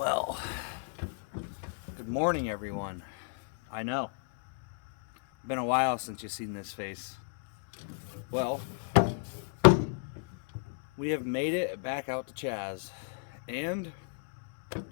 Well, good morning, everyone. I know, been a while since you've seen this face. Well, we have made it back out to Chaz, and I'm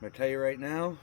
gonna tell you right now,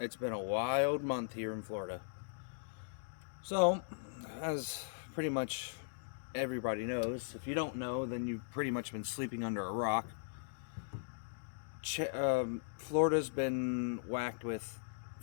it's been a wild month here in Florida. So, as pretty much everybody knows, if you don't know, then you've pretty much been sleeping under a rock. Florida's been whacked with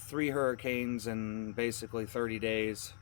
3 hurricanes in basically 30 days.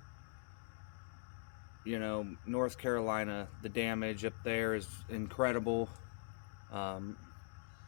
You know, North Carolina, the damage up there is incredible.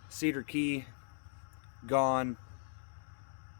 Cedar Key, gone.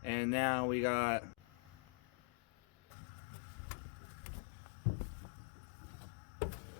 And now we got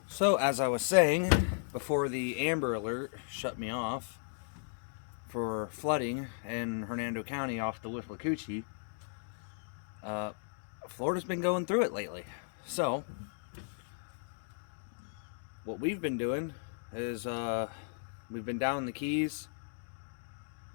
So, as I was saying, before the Amber Alert shut me off for flooding in Hernando County off the Withlacoochee, Florida's been going through it lately. So, what we've been doing is we've been down in the Keys,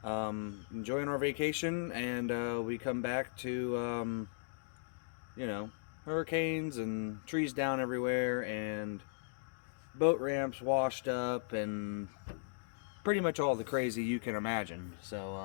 enjoying our vacation, and we come back to, hurricanes and trees down everywhere, and boat ramps washed up, and pretty much all the crazy you can imagine. So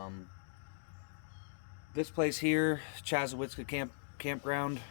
this place here, Chassahowitzka campground,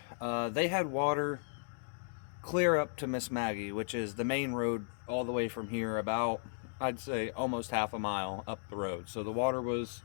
they had water clear up to Miss Maggie, which is the main road all the way from here, about, I'd say, almost half a mile up the road. So the water was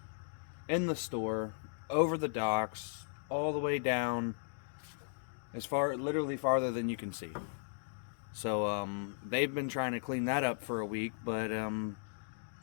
in the store, over the docks, all the way down, literally farther than you can see. So they've been trying to clean that up for a week, but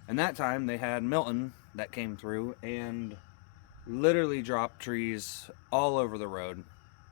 in that time they had Milton that came through and literally dropped trees all over the road.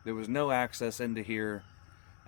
There was no access into here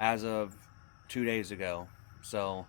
as of 2 days ago. So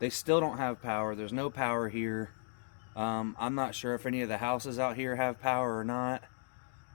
they still don't have power. There's no power here. I'm not sure if any of the houses out here have power or not.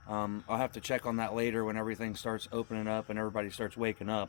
I'll have to check on that later when everything starts opening up and everybody starts waking up.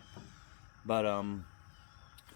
But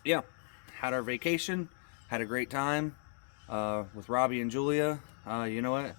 yeah, had our vacation, had a great time with Robbie and Julia. You know what?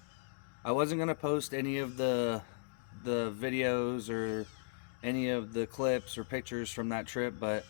I wasn't gonna post any of the videos or any of the clips or pictures from that trip, but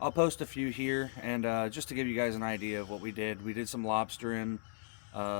I'll post a few here, and just to give you guys an idea of what we did. We did some lobstering,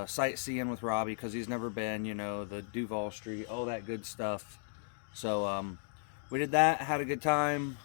sightseeing with Robbie because he's never been, the Duval Street, all that good stuff. So we did that, had a good time.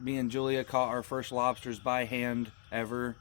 Me and Julia caught our first lobsters by hand ever.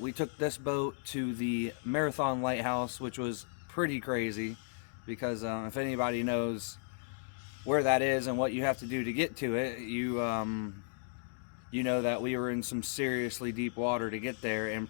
We took this boat to the Marathon Lighthouse, which was pretty crazy because if anybody knows where that is and what you have to do to get to it, you know that we were in some seriously deep water to get there, and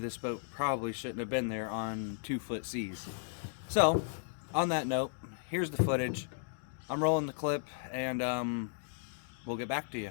this boat probably shouldn't have been there on 2-foot seas. So, on that note, here's the footage. I'm rolling the clip, and we'll get back to you.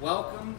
Welcome.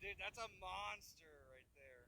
Dude, that's a monster right there.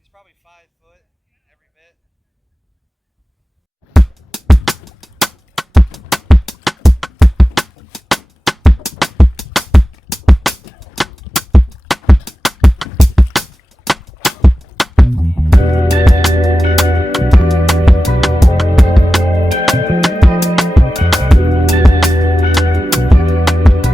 He's probably 5 foot, every bit.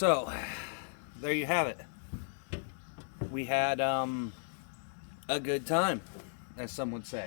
So, there you have it. We had a good time, as some would say.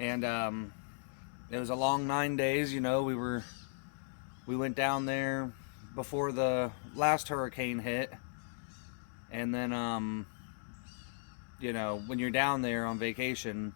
And it was a long 9 days. You know, we went down there before the last hurricane hit, and then you know, when you're down there on vacation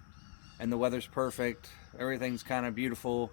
and the weather's perfect, everything's kind of beautiful,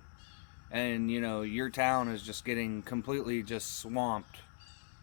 and you know, your town is just getting completely just swamped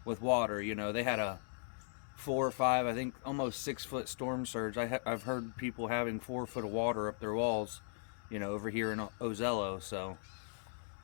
with water. You know, they had a 4 or 5, I think almost 6-foot storm surge. I've heard people having 4 foot of water up their walls, you know, over here in Ozello. So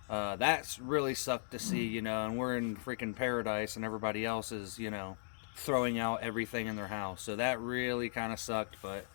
that's really sucked to see, you know, and we're in freaking paradise and everybody else is, you know, throwing out everything in their house. So that really kind of sucked. But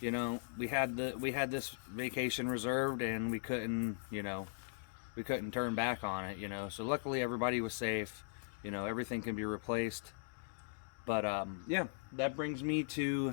you know, we had this vacation reserved, and we couldn't, you know, we couldn't turn back on it, you know. So luckily everybody was safe. You know, everything can be replaced. But yeah, that brings me to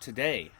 today,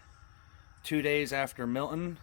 2 days after Milton.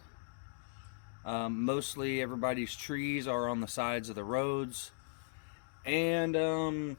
Mostly everybody's trees are on the sides of the roads, and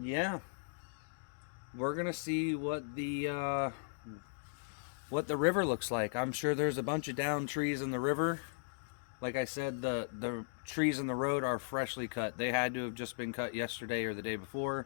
yeah, we're gonna see what the river looks like. I'm sure there's a bunch of downed trees in the river. Like I said, the trees in the road are freshly cut. They had to have just been cut yesterday or the day before.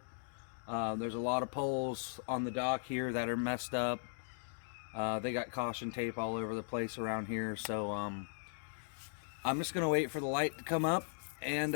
There's a lot of poles on the dock here that are messed up. They got caution tape all over the place around here. So I'm just gonna wait for the light to come up, and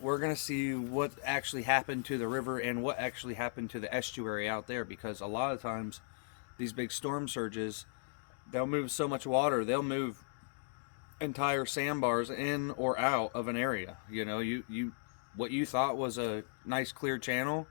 we're gonna see what actually happened to the river and what actually happened to the estuary out there, because a lot of times these big storm surges, they'll move so much water, they'll move entire sandbars in or out of an area. You know, you what you thought was a nice clear channel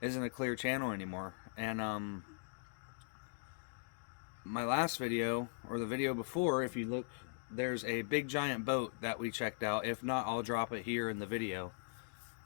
isn't a clear channel anymore. And my last video, or the video before, if you look, there's a big giant boat that we checked out. If not, I'll drop it here in the video.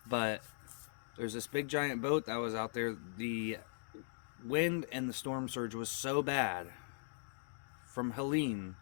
But there's this big giant boat that was out there. The wind and the storm surge was so bad from Helene,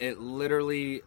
it literally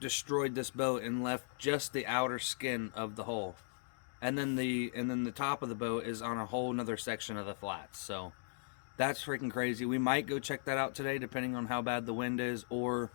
destroyed this boat and left just the outer skin of the hull, and then the top of the boat is on a whole nother section of the flats. So that's freaking crazy. We might go check that out today, depending on how bad the wind is, or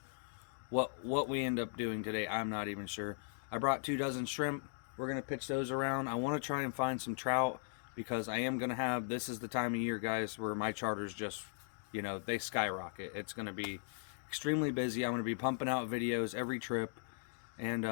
what we end up doing today. I'm not even sure. I brought 2 dozen shrimp. We're gonna pitch those around. I want to try and find some trout, because I am gonna have, this is the time of year, guys, where my charters just, you know, they skyrocket. It's gonna be extremely busy. I'm going to be pumping out videos every trip, and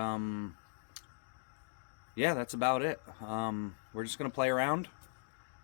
yeah, that's about it. We're just going to play around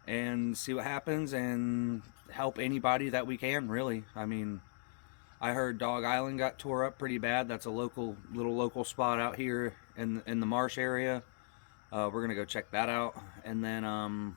and see what happens and help anybody that we can, really. I mean, I heard Dog Island got tore up pretty bad. That's a little local spot out here in the marsh area. We're going to go check that out, and then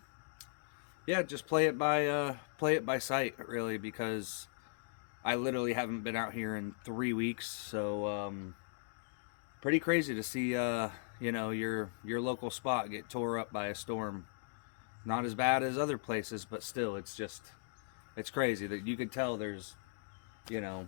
yeah, just play it by sight, really, because I literally haven't been out here in 3 weeks. So pretty crazy to see you know, your local spot get tore up by a storm. Not as bad as other places, but still, it's crazy that you could tell there's, you know,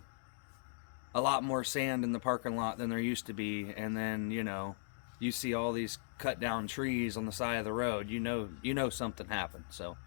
a lot more sand in the parking lot than there used to be. And then, you know, you see all these cut down trees on the side of the road. You know something happened. So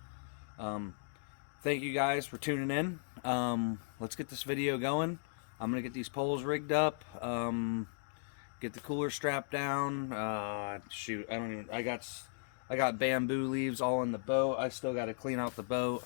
thank you guys for tuning in. Let's get this video going. I'm gonna get these poles rigged up, get the cooler strapped down. Shoot, I got bamboo leaves all in the boat. I still got to clean out the boat.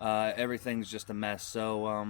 Everything's just a mess. So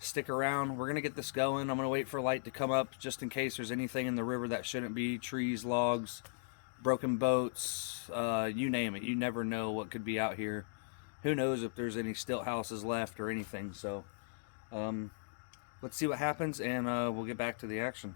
stick around. We're gonna get this going. I'm gonna wait for light to come up, just in case there's anything in the river that shouldn't be. Trees, logs, broken boats, you name it. You never know what could be out here. Who knows if there's any stilt houses left or anything. So let's see what happens, and we'll get back to the action.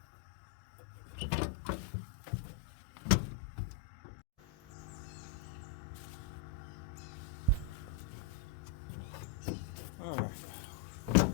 All right.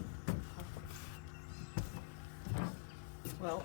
Well,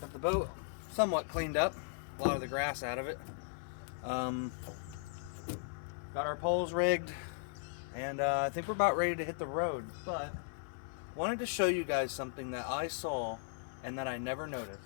got the boat somewhat cleaned up, a lot of the grass out of it. Got our poles rigged, and I think we're about ready to hit the road. But wanted to show you guys something that I saw and that I never noticed.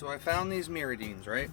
So I found these Miridines, right?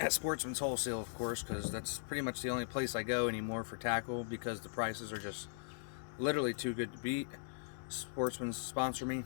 At Sportsman's Wholesale, of course, because that's pretty much the only place I go anymore for tackle, because the prices are just literally too good to beat. Sportsman's sponsor me.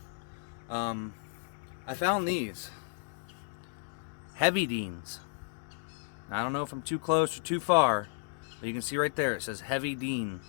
I found these Heavy Deans. I don't know if I'm too close or too far, but you can see right there it says Heavy Dean.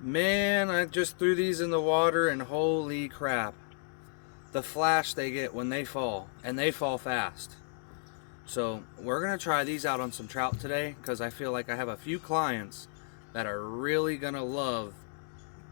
Man, I just threw these in the water and holy crap, the flash they get when they fall, and they fall fast. So we're gonna try these out on some trout today, because I feel like I have a few clients that are really gonna love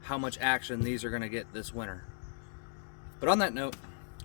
how much action these are gonna get this winter. But on that note,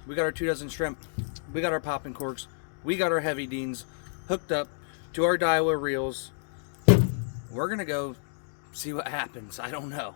we got our 2 dozen shrimp, we got our popping corks, we got our Heavy Deans hooked up to our Daiwa reels. We're gonna go see what happens. I don't know.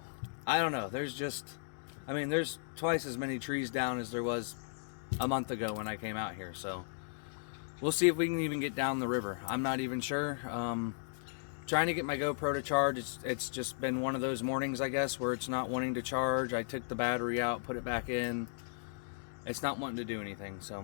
There's twice as many trees down as there was a month ago when I came out here. So we'll see if we can even get down the river. I'm not even sure. Trying to get my GoPro to charge. It's just been one of those mornings, I guess, where it's not wanting to charge. I took the battery out, put it back in. It's not wanting to do anything. So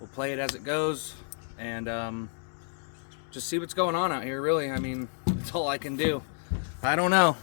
we'll play it as it goes, and just see what's going on out here, really. I mean, that's all I can do. I don't know.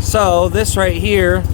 So this right here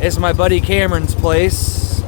is my buddy Cameron's place.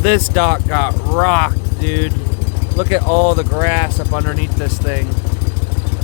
This dock got rocked, dude. Look at all the grass up underneath this thing.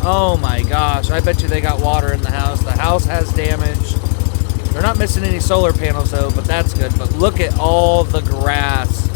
Oh my gosh, I bet you they got water in the house. The house has damage. They're not missing any solar panels though, but that's good. But look at all the grass.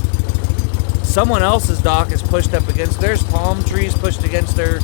Someone else's dock is pushed up against, there's palm trees pushed against their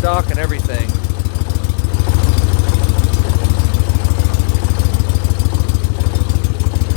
dock and everything.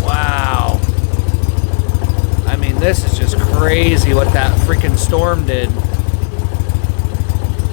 Wow. I mean, this is just crazy what that freaking storm did.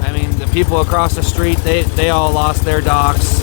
I mean, the people across the street, they all lost their docks.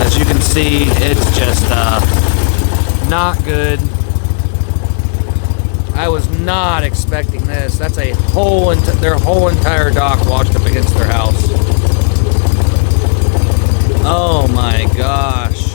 As you can see, it's just not good. I was not expecting this. That's a their whole entire dock washed up against their house. Oh my gosh.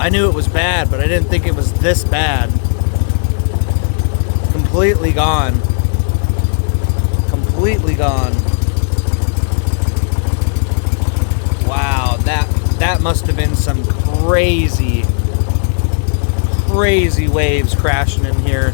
I knew it was bad, but I didn't think it was this bad. Completely gone. Completely gone. Wow, that must have been some crazy waves crashing in here.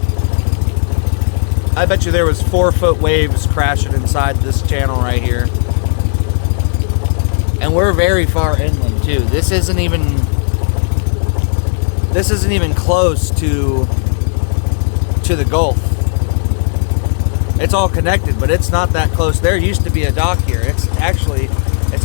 I bet you there was 4-foot waves crashing inside this channel right here. And we're very far inland too. This isn't even close to the Gulf. It's all connected, but it's not that close. There used to be a dock here. It's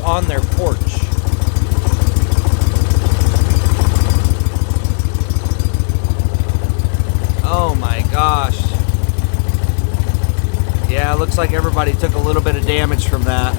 on their porch. Oh my gosh. Yeah, it looks like everybody took a little bit of damage from that.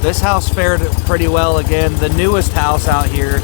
This house fared pretty well again. The newest house out here,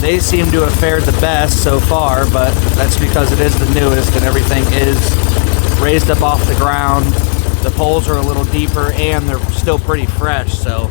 they seem to have fared the best so far, but that's because it is the newest and everything is raised up off the ground. The poles are a little deeper and they're still pretty fresh, so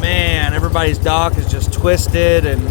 man, everybody's dock is just twisted, and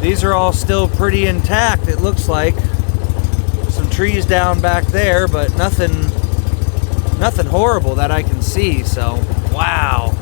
these are all still pretty intact. It looks like some trees down back there, but nothing horrible that I can see. So wow.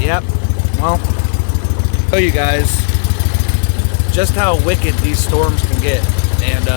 Yep. Well, I'll show you guys just how wicked these storms can get. And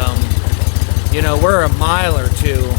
you know, we're a mile or two,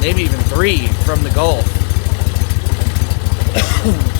maybe even 3 from the Gulf.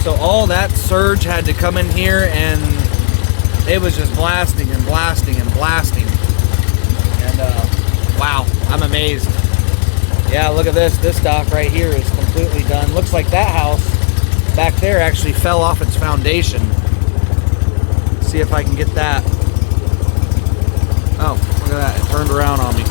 So all that surge had to come in here, and it was just blasting and blasting and blasting. And wow, I'm amazed. Yeah, look at this. This dock right here is completely done. Looks like that house back there actually fell off its foundation. Let's see if I can get that. Oh, look at that. It turned around on me.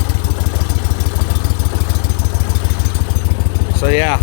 So yeah.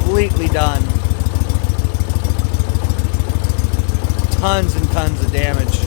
Completely done. Tons and tons of damage.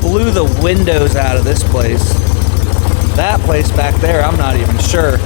Blew the windows out of this place. That place back there, I'm not even sure.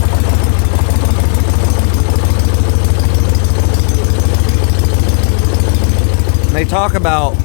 They talk about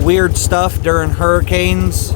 weird stuff during hurricanes.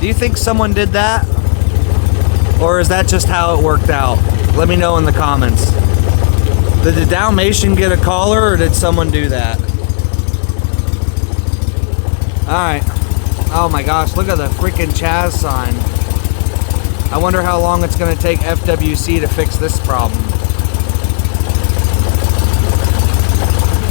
Do you think someone did that? Or is that just how it worked out? Let me know in the comments. Did the Dalmatian get a collar, or did someone do that? Alright. Oh my gosh, look at the freaking Chaz sign. I wonder how long it's going to take FWC to fix this problem.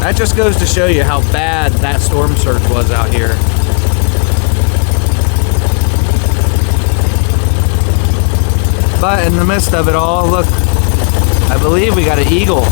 That just goes to show you how bad that storm surge was out here. But in the midst of it all, look, I believe we got an eagle.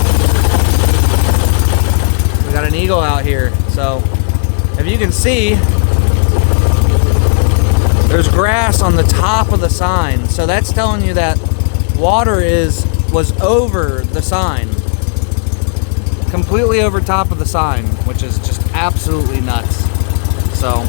We got an eagle out here. So, if you can see, there's grass on the top of the sign. So that's telling you that water was over the sign. Completely over top of the sign, which is just absolutely nuts. So,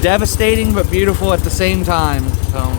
devastating but beautiful at the same time. So,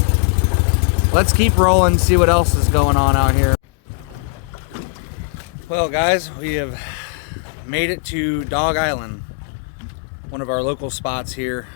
let's keep rolling, see what else is going on out here. Well guys, we have made it to Dog Island, one of our local spots here.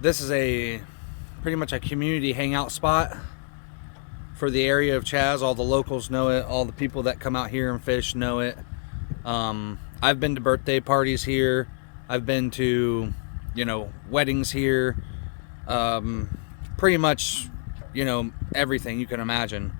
This is pretty much a community hangout spot for the area of Chaz. All the locals know it. All the people that come out here and fish know it. I've been to birthday parties here. I've been to, weddings here. Pretty much, everything you can imagine.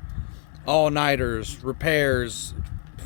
All-nighters, repairs,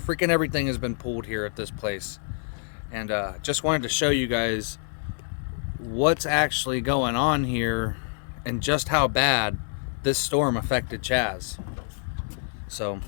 freaking everything has been pulled here at this place. And just wanted to show you guys what's actually going on here and just how bad this storm affected Chaz. So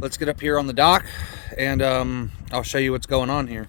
let's get up here on the dock and I'll show you what's going on here.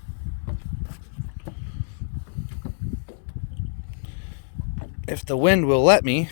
If the wind will let me.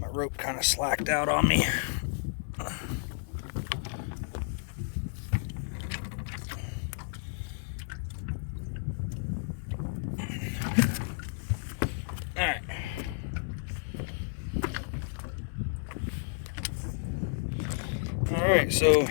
My rope kind of slacked out on me. Alright. Alright, so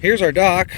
here's our dock.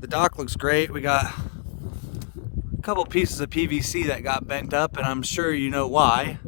The dock looks great. We got a couple pieces of PVC that got bent up, and I'm sure you know why.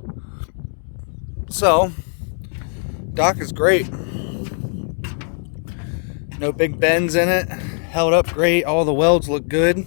So, dock is great. No big bends in it. Held up great. All the welds look good.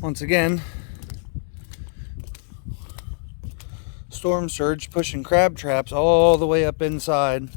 Once again, storm surge pushing crab traps all the way up inside.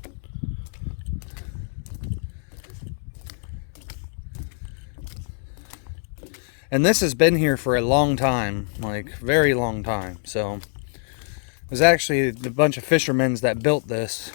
And this has been here for a long time, like very long time. So it was actually a bunch of fishermen that built this,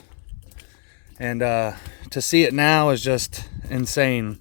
and to see it now is just insane.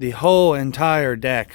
The whole entire deck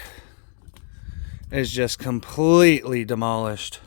is just completely demolished.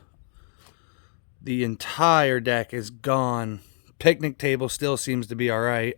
The entire deck is gone. Picnic table still seems to be all right.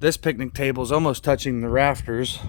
This picnic table is almost touching the rafters.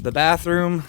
The bathroom,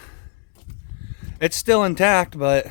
it's still intact, but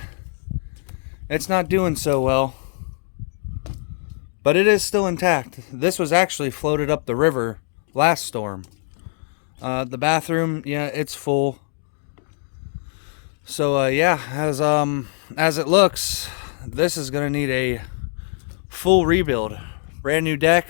it's not doing so well. But it is still intact. This was actually floated up the river last storm. The bathroom, yeah, it's full. So yeah, as it looks, this is gonna need a full rebuild. Brand new deck,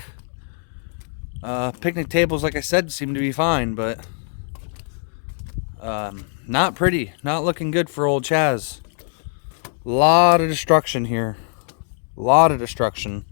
Picnic tables, like I said, seem to be fine, but not pretty. Not looking good for old Chaz. Lot of destruction here. Lot of destruction.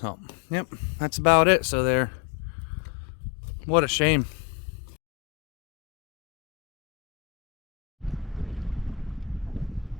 So, yep, that's about it. So there. What a shame.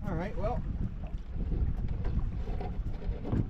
Alright, well,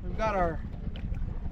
we've got our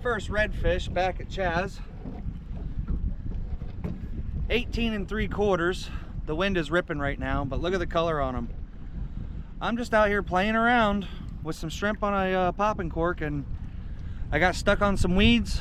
first redfish back at Chaz. 18 3/4. The wind is ripping right now, but look at the color on them. I'm just out here playing around with some shrimp on a popping cork, and I got stuck on some weeds.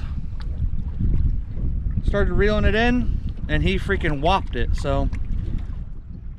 Started reeling it in, and he freaking whopped it. So,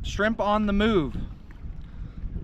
shrimp on the move.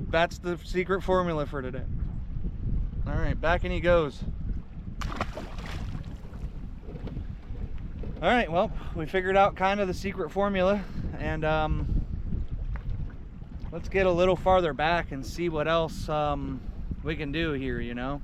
That's the secret formula for today. All right, back in he goes. All right, well, we figured out kind of the secret formula, and let's get a little farther back and see what else we can do here, you know.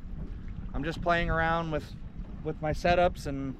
I'm just playing around with my setups and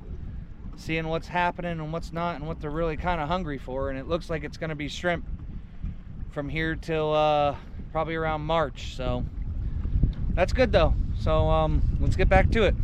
seeing what's happening and what's not and what they're really kind of hungry for, and it looks like it's going to be shrimp from here till probably around March, so that's good though. So let's get back to it.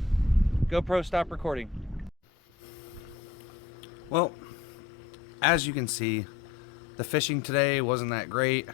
GoPro, stop recording. Well, as you can see, the fishing today wasn't that great.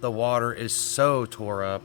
The water is so tore up.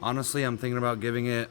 Honestly, I'm thinking about giving it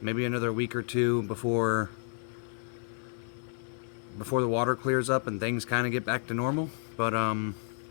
maybe another week or two before the water clears up and things kind of get back to normal. But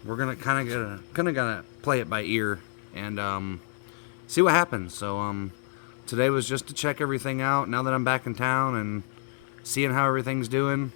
we're gonna play it by ear and see what happens. So today was just to check everything out. Now that I'm back in town and seeing how everything's doing,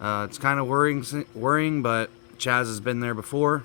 it's kind of worrying, but Chaz has been there before,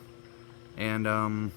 and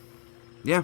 yeah,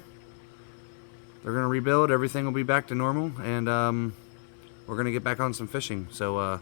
they're gonna rebuild. Everything will be back to normal, and we're gonna get back on some fishing. So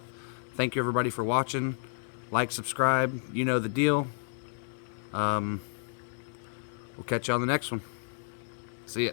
thank you everybody for watching. Like, subscribe, you know the deal. We'll catch you on the next one. See ya.